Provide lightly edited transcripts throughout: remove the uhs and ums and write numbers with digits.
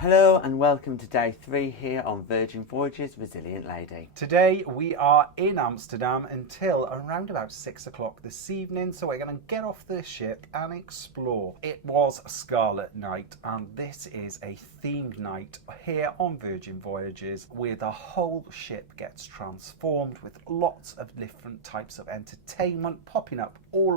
Hello and welcome to day 3 here on Virgin Voyages Resilient Lady. Today we are in Amsterdam until around about 6 o'clock this evening, so we're going to get off the ship and explore. It was Scarlet Night and this is a themed night here on Virgin Voyages where the whole ship gets transformed with lots of different types of entertainment popping up all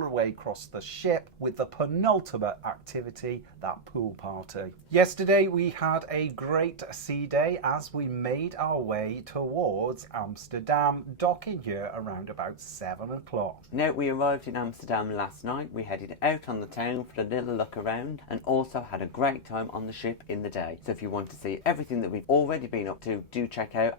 the way across the ship, with the penultimate activity, that pool party. Yesterday we had a great sea day as we made our way towards Amsterdam, docking here around about 7 o'clock. Now, we arrived in Amsterdam last night. We headed out on the town for a little look around and also had a great time on the ship in the day. So if you want to see everything that we've already been up to, do check out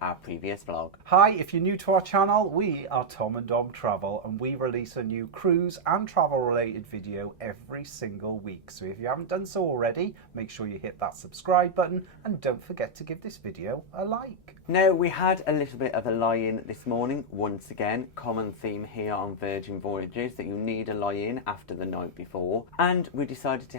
our previous vlog. Hi, if you're new to our channel, we are Tom and Dom Travel and we release a new cruise and travel related video every single week. So if you haven't done so already, make sure you hit that subscribe button and don't forget to give this video a like. Now, we had a little bit of a lie-in this morning. Once again, common theme here on Virgin Voyages that you need a lie-in after the night before, and we decided to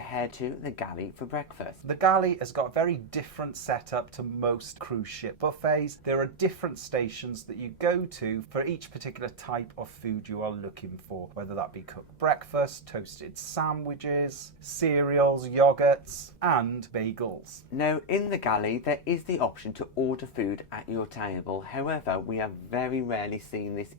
head to the galley for breakfast. The galley has got a very different setup to most cruise ship buffets. There are different stations that you go to for each particular type of food you are looking for, whether that be cooked breakfast, toasted sandwiches, cereals, yogurts and bagels. Now, in the galley there is the option to order food at your table. However, we have very rarely seen this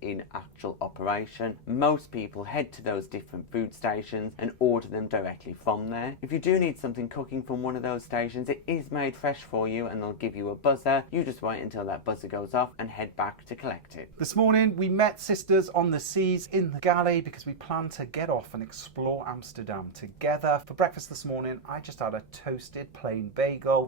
in actual operation. Most people head to those different food stations and order them directly from there. If you do need something cooking from one of those stations, it is made fresh for you and they'll give you a buzzer. You just wait until that buzzer goes off and head back to collect it. This morning we met Sisters on the Seas in the galley because we plan to get off and explore Amsterdam together. For breakfast this morning I just had a toasted plain bagel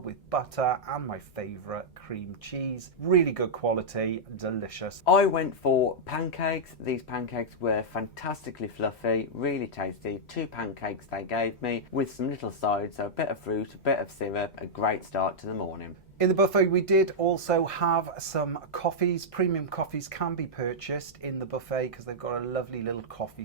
with butter and my favourite cream cheese. Really good quality, delicious. I went for pancakes. These pancakes were fantastically fluffy, really tasty. 2 pancakes they gave me with some little sides, so a bit of fruit, a bit of syrup, a great start to the morning. In the buffet we did also have some coffees. Premium coffees can be purchased in the buffet because they've got a lovely little coffee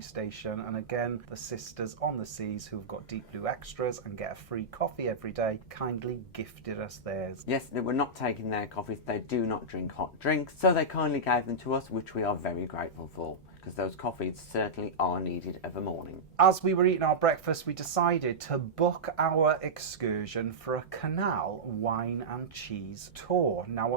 station, and again the Sisters on the Seas, who've got Deep Blue Extras and get a free coffee every day, kindly gifted us theirs. Yes, they were not taking their coffees. They do not drink hot drinks, so they kindly gave them to us, which we are very grateful for, because those coffees certainly are needed of a morning. As we were eating our breakfast, we decided to book our excursion for a Canal wine and cheese tour. Now,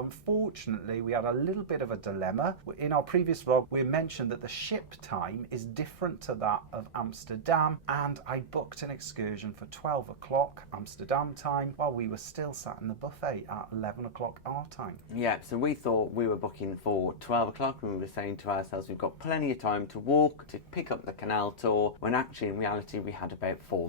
unfortunately, we had a little bit of a dilemma. In our previous vlog, we mentioned that the ship time is different to that of Amsterdam, and I booked an excursion for 12 o'clock Amsterdam time while we were still sat in the buffet at 11 o'clock our time. Yeah, so we thought we were booking for 12 o'clock and we were saying to ourselves we've got plenty of time to walk, to pick up the canal tour, when actually in reality we had about 4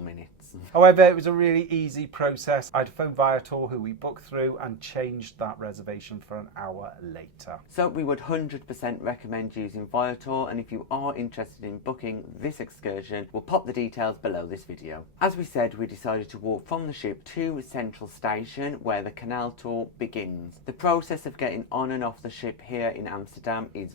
minutes. However, it was a really easy process. I'd phoned Viator, who we booked through, and changed that reservation for an hour later. So we would 100% recommend using Viator, and if you are interested in booking this excursion, we'll pop the details below this video. As we said, we decided to walk from the ship to Central Station where the canal tour begins. The process of getting on and off the ship here in Amsterdam is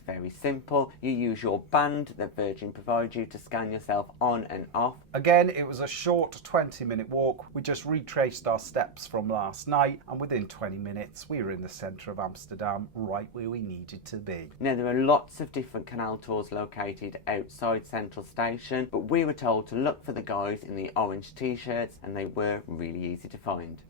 very simple. You use your band that Virgin provides you to scan yourself on and off. Again, it was a short 20-minute walk. We just retraced our steps from last night, and within 20 minutes we were in the centre of Amsterdam, right where we needed to be. Now, there are lots of different canal tours located outside Central Station, but we were told to look for the guys in the orange t-shirts, and they were really easy to find.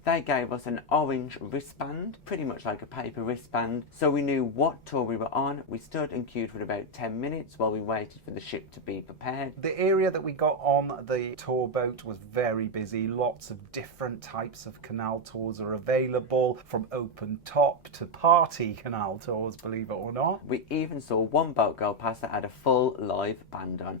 They gave us an orange wristband, pretty much like a paper wristband, so we knew what tour we were on. We stood and queued for about 10 minutes while we waited for the ship to be prepared. The area that we got on the tour boat was very busy. Lots of different types of canal tours are available, from open top to party canal tours, believe it or not. We even saw one boat go past that had a full live band on.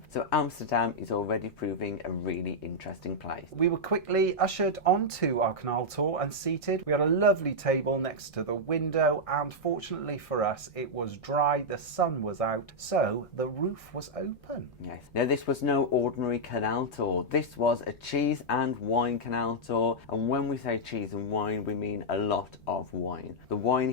So Amsterdam is already proving a really interesting place. We were quickly ushered onto our canal tour and seated. We had a lovely table next to the window, and fortunately for us it was dry, the sun was out, so the roof was open. Yes. Now, this was no ordinary canal tour. This was a cheese and wine canal tour. And when we say cheese and wine, we mean a lot of wine. The wine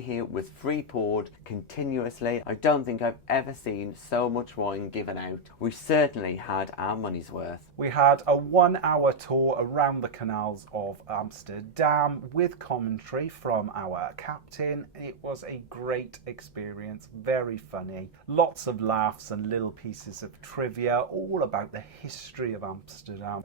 here was free poured continuously. I don't think I've ever seen so much wine given out. We certainly had our money's worth. We had a 1 hour tour around the canals of Amsterdam with commentary from our captain. It was a great experience, very funny. Lots of laughs and little pieces of trivia all about the history of Amsterdam,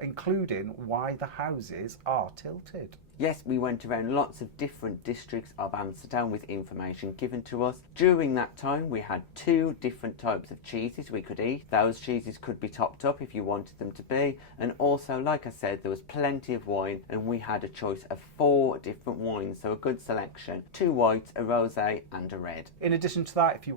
including why the houses are tilted. Yes, we went around lots of different districts of Amsterdam with information given to us. During that time, we had 2 different types of cheeses we could eat. Those cheeses could be topped up if you wanted them to be. And also, like I said, there was plenty of wine and we had a choice of 4 different wines, so a good selection. 2 whites, a rosé and a red. In addition to that, if you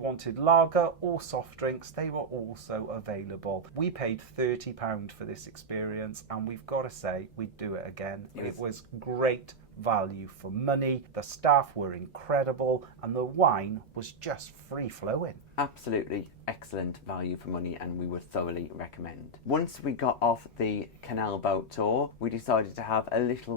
wanted lager or soft drinks, they were also available. We paid £30 for this experience and we've got to say, we'd do it again. Yes. It was great value for money. The staff were incredible and the wine was just free flowing. Absolutely excellent value for money and we would thoroughly recommend. Once we got off the canal boat tour, we decided to have a little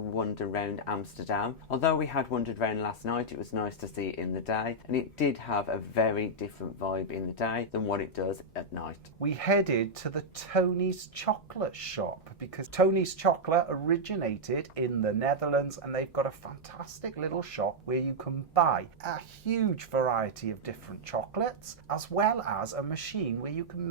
wander around Amsterdam. Although we had wandered around last night, it was nice to see it in the day, and it did have a very different vibe in the day than what it does at night. We headed to the Tony's chocolate shop because Tony's chocolate originated in the Netherlands and they've got a fantastic little shop where you can buy a huge variety of different chocolates, as well as a machine where you can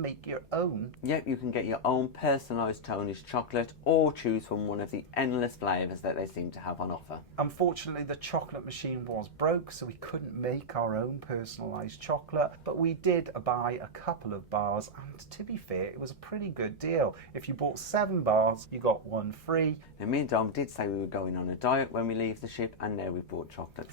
make your own. Yep, you can get your own personalised Tony's chocolate or choose from one of the endless flavours that they seem to have on offer. Unfortunately, the chocolate machine was broke, so we couldn't make our own personalised chocolate, but we did buy a couple of bars, and to be fair, it was a pretty good deal. If you bought 7 bars, you got 1 free. Now, me and Dom did say we were going on a diet when we leave the ship, and now we've bought chocolate,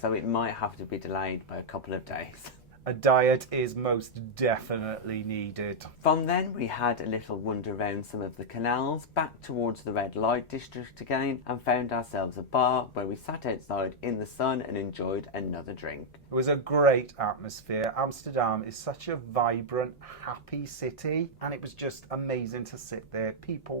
so it might have to be delayed by a couple of days. A diet is most definitely needed. From then, we had a little wander around some of the canals, back towards the red light district again, and found ourselves a bar where we sat outside in the sun and enjoyed another drink. It was a great atmosphere. Amsterdam is such a vibrant, happy city, and it was just amazing to sit there, people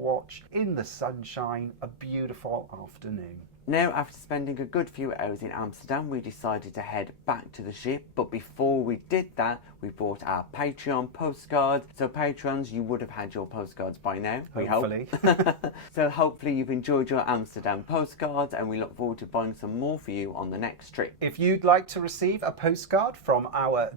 watch, in the sunshine, a beautiful afternoon. Now, after spending a good few hours in Amsterdam, we decided to head back to the ship. But before we did that, we bought our Patreon postcards. So patrons, you would have had your postcards by now, we Hopefully. hope. So hopefully you've enjoyed your Amsterdam postcards and we look forward to buying some more for you on the next trip. If you'd like to receive a postcard from our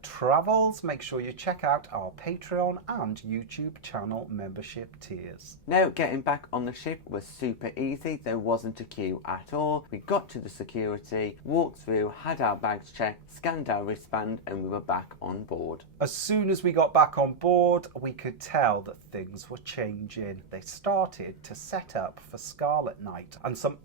travels, make sure you check out our Patreon and YouTube channel membership tiers. Now, getting back on the ship was super easy. There wasn't a queue at all. We got to the security, walked through, had our bags checked, scanned our wristband, and we were back on board. As soon as we got back on board, we could tell that things were changing. They started to set up for Scarlet Night, and some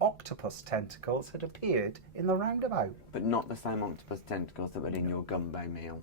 octopus tentacles had appeared in the roundabout. But not the same octopus tentacles that were in your gumbo meal.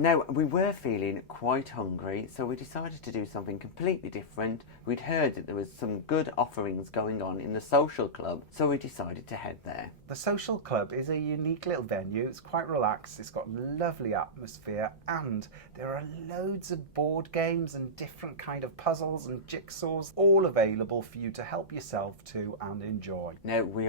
Now, we were feeling quite hungry, so we decided to do something completely different. We'd heard that there was some good offerings going on in the social club, so we decided to head there. The social club is a unique little venue. It's quite relaxed, it's got lovely atmosphere, and there are loads of board games and different kind of puzzles and jigsaws, all available for you to help yourself to and enjoy. Now, we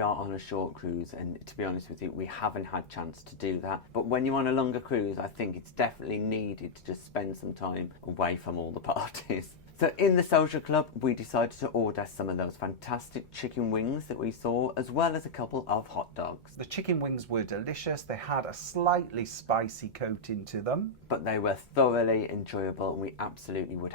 are on a short cruise, and to be honest with you, we haven't had chance to do that. But when you're on a longer cruise, I think it's definitely needed to just spend some time away from all the parties. So in the social club, we decided to order some of those fantastic chicken wings that we saw, as well as a couple of hot dogs. The chicken wings were delicious. They had a slightly spicy coating to them. But they were thoroughly enjoyable, and we absolutely would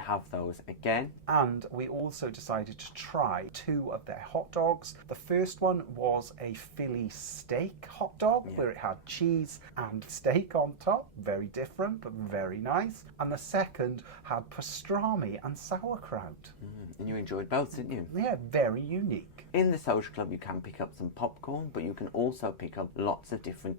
have those again. And we also decided to try 2 of their hot dogs. The first one was a Philly steak hot dog, where it had cheese and steak on top. Very different, but very nice. And the second had pastrami and sauerkraut. And you enjoyed both, didn't you? Yeah, very unique. In the social club you can pick up some popcorn, but you can also pick up lots of different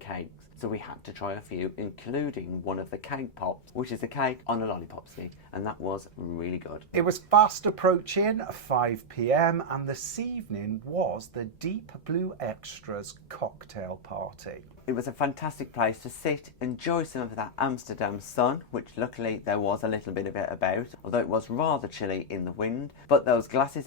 cakes. So we had to try a few, including one of the cake pops, which is a cake on a lollipop stick, and that was really good. It was fast approaching 5 p.m. and this evening was the Deep Blue Extras cocktail party. It was a fantastic place to sit, enjoy some of that Amsterdam sun, which luckily there was a little bit of it about, although it was rather chilly in the wind, but those glasses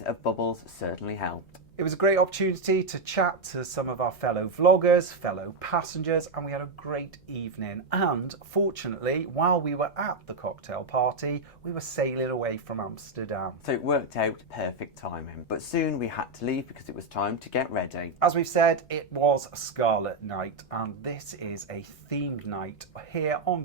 of bubbles certainly helped. It was a great opportunity to chat to some of our fellow vloggers, fellow passengers, and we had a great evening. And fortunately, while we were at the cocktail party, we were sailing away from Amsterdam. So it worked out perfect timing. But soon we had to leave because it was time to get ready. As we've said, it was Scarlet Night, and this is a themed night here on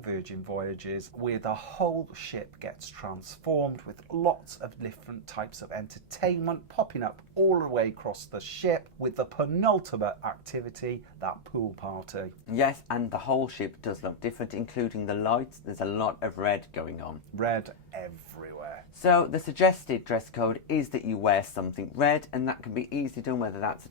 Virgin Voyages where the whole ship gets transformed with lots of different types of entertainment popping up all the way across the ship, with the penultimate activity, that pool party. Yes, and the whole ship does look different, including the lights. There's a lot of red going on. Red everywhere. So the suggested dress code is that you wear something red, and that can be easily done, whether that's a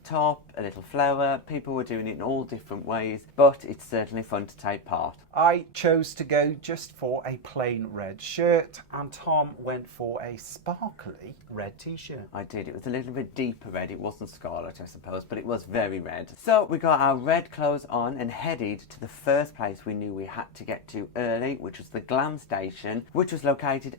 top, a little flower. People were doing it in all different ways, but it's certainly fun to take part. I chose to go just for a plain red shirt, and Tom went for a sparkly red t-shirt. I did. It was a little bit deeper red. It wasn't scarlet, I suppose, but it was very red. So we got our red clothes on and headed to the first place we knew we had to get to early, which was the Glam Station, which was located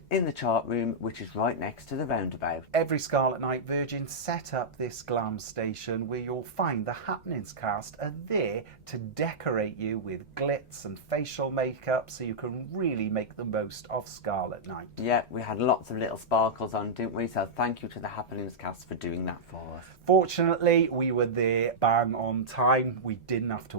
in the chart room, which is right next to the roundabout. Every Scarlet Night Virgin set up this Glam Station where you'll find the happenings cast are there to decorate you with glitz and facial makeup so you can really make the most of Scarlet Night. Yeah, we had lots of little sparkles on, didn't we? So thank you to the happenings cast for doing that for us. Fortunately, we were there bang on time. We didn't have to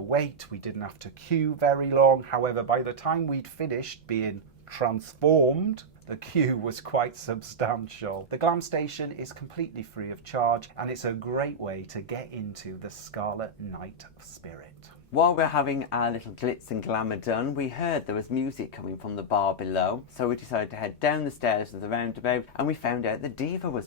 wait. We didn't have to queue very long. However, by the time we'd finished being transformed, the queue was quite substantial. The Glam Station is completely free of charge, and it's a great way to get into the Scarlet Night spirit. While we're having our little glitz and glamour done, we heard there was music coming from the bar below, so we decided to head down the stairs of the roundabout, and we found out the diva was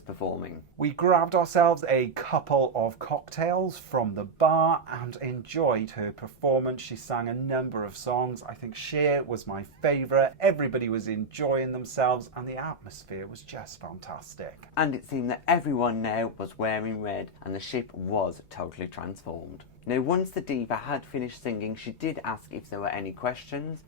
performing. We grabbed ourselves a couple of cocktails from the bar and enjoyed her performance. She sang a number of songs. I think Cher was my favourite. Everybody was enjoying themselves and the atmosphere was just fantastic. And it seemed that everyone now was wearing red, and the ship was totally transformed. Now, once the diva had finished singing, she did ask if there were any questions.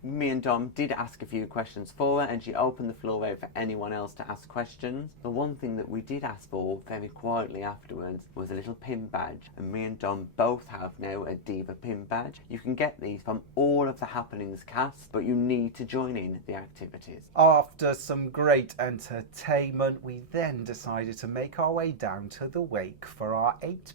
Me and Dom did ask a few questions for her, and she opened the floor out for anyone else to ask questions. The one thing that we did ask for very quietly afterwards was a little pin badge, and me and Dom both have now a diva pin badge. You can get these from all of the happenings cast, but you need to join in the activities. After some great entertainment, we then decided to make our way down to the wake for our 8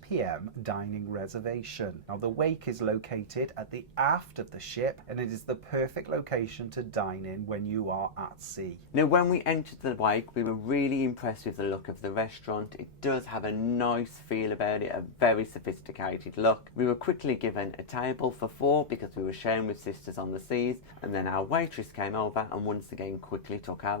p.m. dining reservation. Now, the wake is located at the aft of the ship, and it is the perfect location to dine in when you are at sea. Now, when we entered the wake, we were really impressed with the look of the restaurant. It does have a nice feel about it, a very sophisticated look. We were quickly given a table for 4 because we were sharing with Sisters on the Seas, and then our waitress came over and once again quickly took our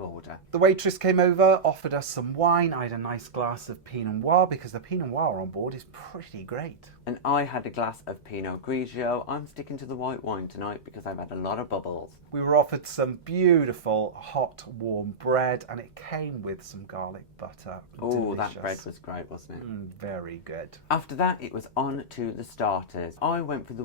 order. The waitress came over, offered us some wine. I had a nice glass of Pinot Noir because the Pinot Noir on board is pretty great. And I had a glass of Pinot Grigio. I'm sticking to the white wine tonight because I've had a lot of bubbles. We were offered some beautiful hot warm bread, and it came with some garlic butter. Oh, that Delicious. bread was great, wasn't it? Very good. After that, it was on to the starters. I went for the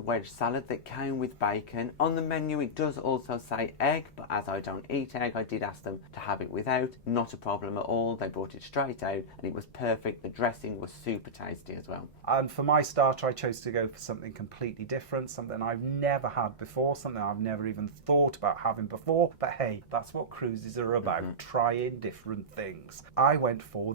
wedge salad that came with bacon. On the menu, it does also say egg, but as I don't eat egg, I did ask them to have it without. Not a problem at all. They brought it straight out, and it was perfect. The dressing was super tasty as well. And for my starter, I chose to go for something completely different, something I've never had before, something I've never even thought about having before. But hey, that's what cruises are about, trying different things. I went for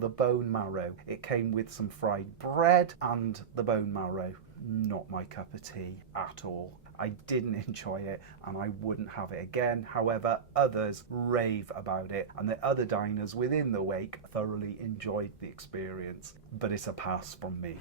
the bone marrow. It came with some fried bread and the bone marrow. Not my cup of tea at all. I didn't enjoy it and I wouldn't have it again. However, others rave about it, and the other diners within the wake thoroughly enjoyed the experience. But it's a pass from me.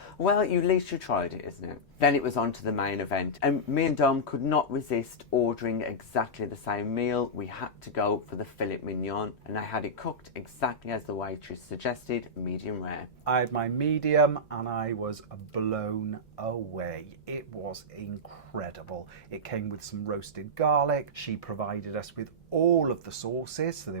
Well, at least you tried it, isn't it? Then it was on to the main event, and me and Dom could not resist ordering exactly the same meal. We had to go for the filet mignon, and I had it cooked exactly as the waitress suggested, medium rare. I had my medium and I was blown away. It was incredible. It came with some roasted garlic. She provided us with all of the sauces. So there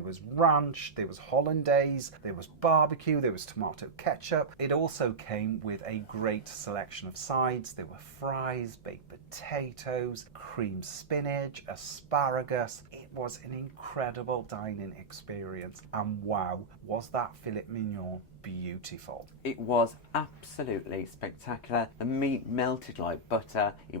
was ranch, there was hollandaise, there was barbecue, there was tomato ketchup. It also came with a great selection of sides. There were fries, baked potatoes, cream spinach, asparagus. It was an incredible dining experience. And wow, was that filet mignon beautiful. It was absolutely spectacular. The meat melted like butter. It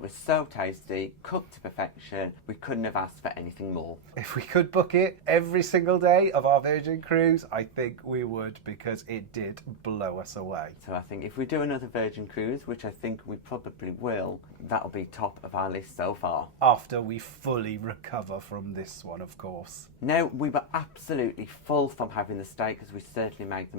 was so tasty, cooked to perfection. We couldn't have asked for anything more. If we could book it every single day of our Virgin cruise, I think we would, because it did blow us away. So I think if we do another Virgin cruise, which I think we probably will, that'll be top of our list so far. After we fully recover from this one, of course. Now, we were absolutely full from having the steak, as we certainly made the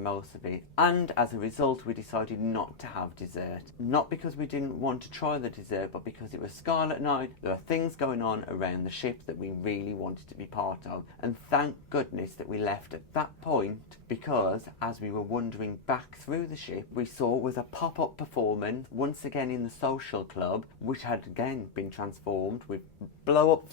most of it. And as a result, we decided not to have dessert. Not because we didn't want to try the dessert, but because it was Scarlet Night. There were things going on around the ship that we really wanted to be part of. And thank goodness that we left at that point, because as we were wandering back through the ship, we saw was a pop-up performance, once again in the social club, which had again been transformed with blow-up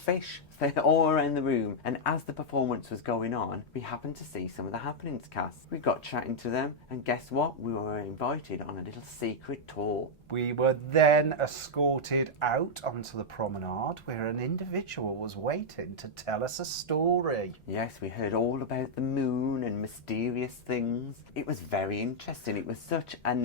fish. They're all around the room, and as the performance was going on, we happened to see some of the happenings cast. We got chatting to them, and guess what? We were invited on a little secret tour. We were then escorted out onto the promenade, where an individual was waiting to tell us a story. Yes, we heard all about the moon and mysterious things. It was very interesting. It was such an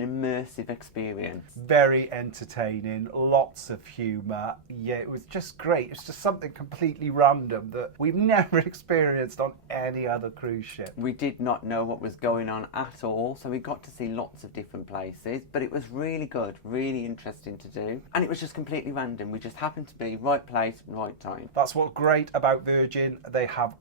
immersive experience. Very entertaining, lots of humour. Yeah, it was just great. It's just something completely random that we've never experienced on any other cruise ship. We did not know what was going on at all, so we got to see lots of different places, but it was really good, really interesting to do, and it was just completely random. We just happened to be right place, right time. That's what's great about Virgin. They have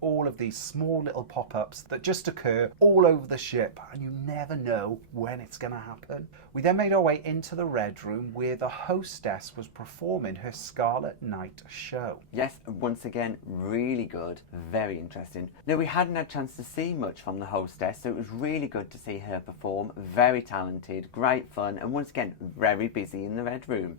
all of these small little pop-ups that just occur all over the ship, and you never know when it's going to happen. We then made our way into the Red Room, where the hostess was performing her Scarlet Night show. Yes, once again, really good, very interesting. Now, we hadn't had a chance to see much from the hostess, so it was really good to see her perform. Very talented, great fun, and once again, very busy in the Red Room.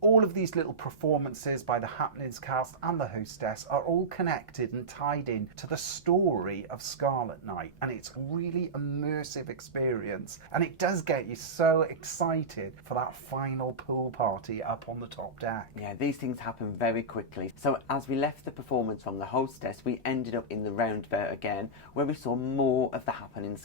All of these little performances by the Happenings cast and the hostess are all connected and tied in to the story of Scarlet Night, and it's a really immersive experience, and it does get you so excited for that final pool party up on the top deck. Yeah, these things happen very quickly. So as we left the performance from the hostess, we ended up in the roundabout again, where we saw more of the Happenings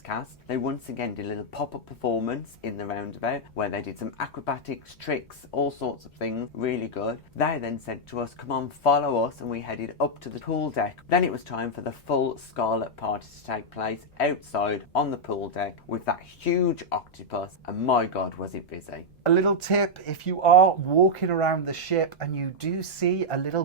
cast. They once again did a little pop-up performance in the roundabout, where they did some acrobatics, tricks, all sorts of things, really good. They then said to us, come on, follow us, and we headed up to the pool deck. Then it was time for the full Scarlet party to take place outside on the pool deck with that huge octopus, and my God, was it busy. A little tip, if you are walking around the ship and you do see a little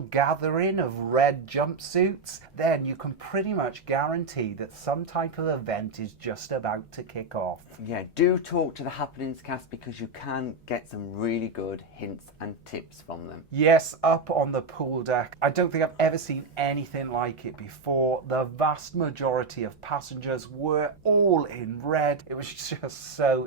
gathering of red jumpsuits, then you can pretty much guarantee that some type of event is just about to kick off. Yeah, do talk to the Happenings cast, because you can get some really good hints and tips from them. Yes, up on the pool deck. I don't think I've ever seen anything like it before. The vast majority of passengers were all in red. It was just so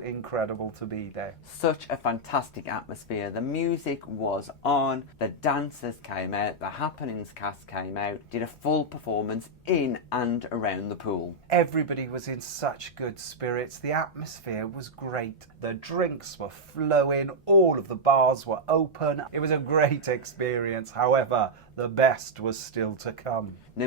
incredible to be there. Such a fantastic atmosphere. The music was on, the dancers came out, the Happenings cast came out, did a full performance in and around the pool. Everybody was in such good spirits. The atmosphere was great. The drinks were flowing, all of the bars were open. It was a great experience. However, the best was still to come. Now,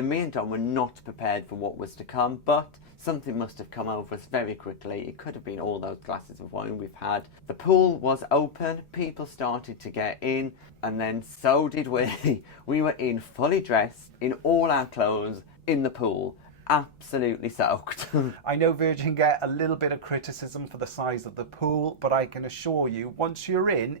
me and Don were not prepared for what was to come, but something must have come over us very quickly. It could have been all those glasses of wine we've had. The pool was open, people started to get in, and then so did we. We were in fully dressed, in all our clothes, in the pool. Absolutely soaked. I know Virgin get a little bit of criticism for the size of the pool, but I can assure you, once you're in,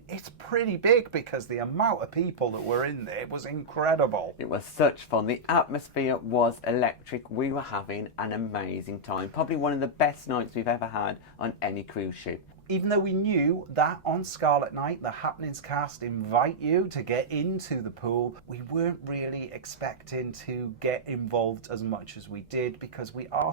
it's pretty big, because the amount of people that were in there was incredible. It was such fun. The atmosphere was electric. We were having an amazing time. Probably one of the best nights we've ever had on any cruise ship. Even though we knew that on Scarlet Night, the Happenings cast invite you to get into the pool, we weren't really expecting to get involved as much as we did because we are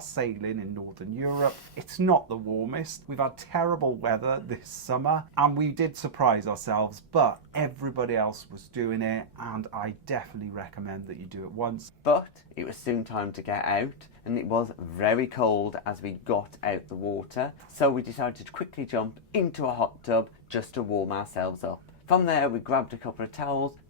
sailing in Northern Europe. It's not the warmest. We've had terrible weather this summer and we did surprise ourselves, but everybody else was doing it and I definitely recommend that you do it once. But it was soon time to get out and it was very cold as we got out the water, so we decided to quickly jump into a hot tub just to warm ourselves up. From there we grabbed a couple of towels,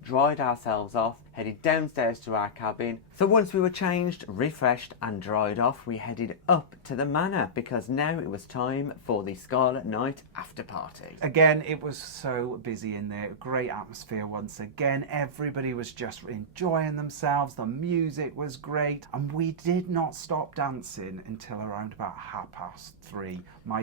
dried ourselves off, headed downstairs to our cabin. So once we were changed, refreshed and dried off, we headed up to the manor because now it was time for the Scarlet Night after party. Again, it was so busy in there, great atmosphere once again. Everybody was just enjoying themselves, the music was great, and we did not stop dancing until around about 3:30. My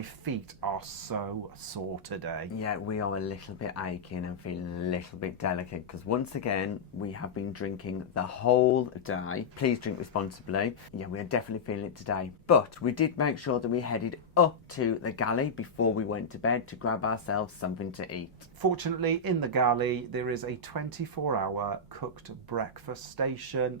feet are so sore today. Yeah, we are a little bit aching and feeling a little bit delicate because once again we have been drinking the whole day. Please drink responsibly. Yeah, we are definitely feeling it today. But we did make sure that we headed up to the galley before we went to bed to grab ourselves something to eat. Fortunately, in the galley there is a 24-hour cooked breakfast station.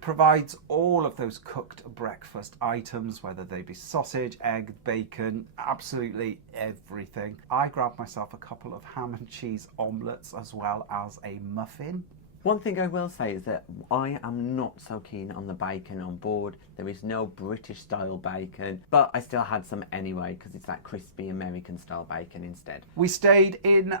Provides all of those cooked breakfast items, whether they be sausage, egg, bacon, absolutely everything. I grabbed myself a couple of ham and cheese omelettes as well as a muffin. One thing I will say is that I am not so keen on the bacon on board. There is no British style bacon, but I still had some anyway because it's that crispy American style bacon instead. We stayed in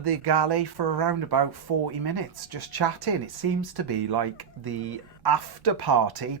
the galley for around about 40 minutes just chatting. It seems to be like the after party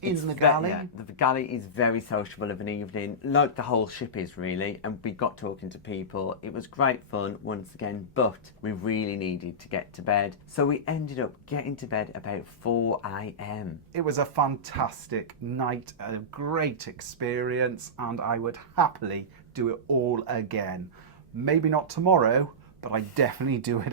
in the galley. Yeah, the galley is very sociable of an evening, like the whole ship is really, and we got talking to people. It was great fun once again, but we really needed to get to bed, so we ended up getting to bed about 4 a.m. It was a fantastic night, a great experience, and I would happily do it all again. Maybe not tomorrow, but I definitely do it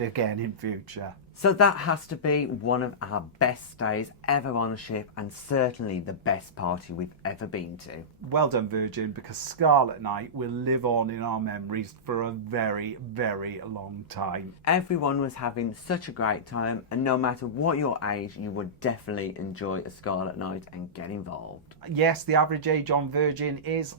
again in future. So that has to be one of our best days ever on a ship and certainly the best party we've ever been to. Well done, Virgin, because Scarlet Night will live on in our memories for a very, very long time. Everyone was having such a great time, and no matter what your age, you would definitely enjoy a Scarlet Night and get involved. Yes, the average age on Virgin is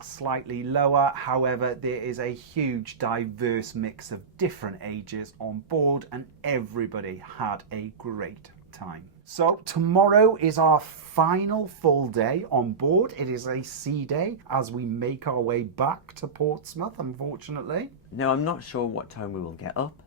slightly lower. However, there is a huge diverse mix of different ages on board and everybody had a great time. So tomorrow is our final full day on board. It is a sea day as we make our way back to Portsmouth, unfortunately. Now, I'm not sure what time we will get up,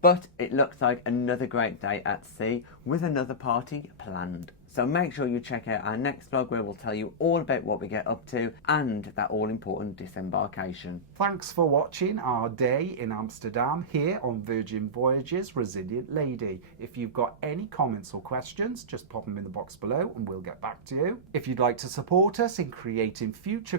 but it looks like another great day at sea with another party planned. So make sure you check out our next vlog where we'll tell you all about what we get up to and that all-important disembarkation. Thanks for watching our day in Amsterdam here on Virgin Voyages Resilient Lady. If you've got any comments or questions, just pop them in the box below and we'll get back to you. If you'd like to support us in creating future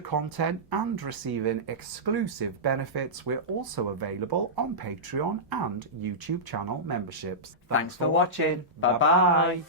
content and receiving exclusive benefits, we're also available on Patreon and YouTube channel memberships. Thanks for watching. Bye-bye.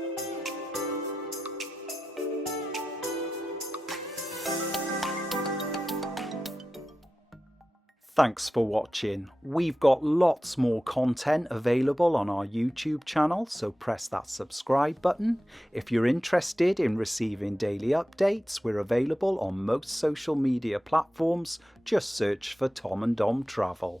Thanks for watching. We've got lots more content available on our YouTube channel, so press that subscribe button. If you're interested in receiving daily updates, we're available on most social media platforms. Just search for Tom and Dom Travel.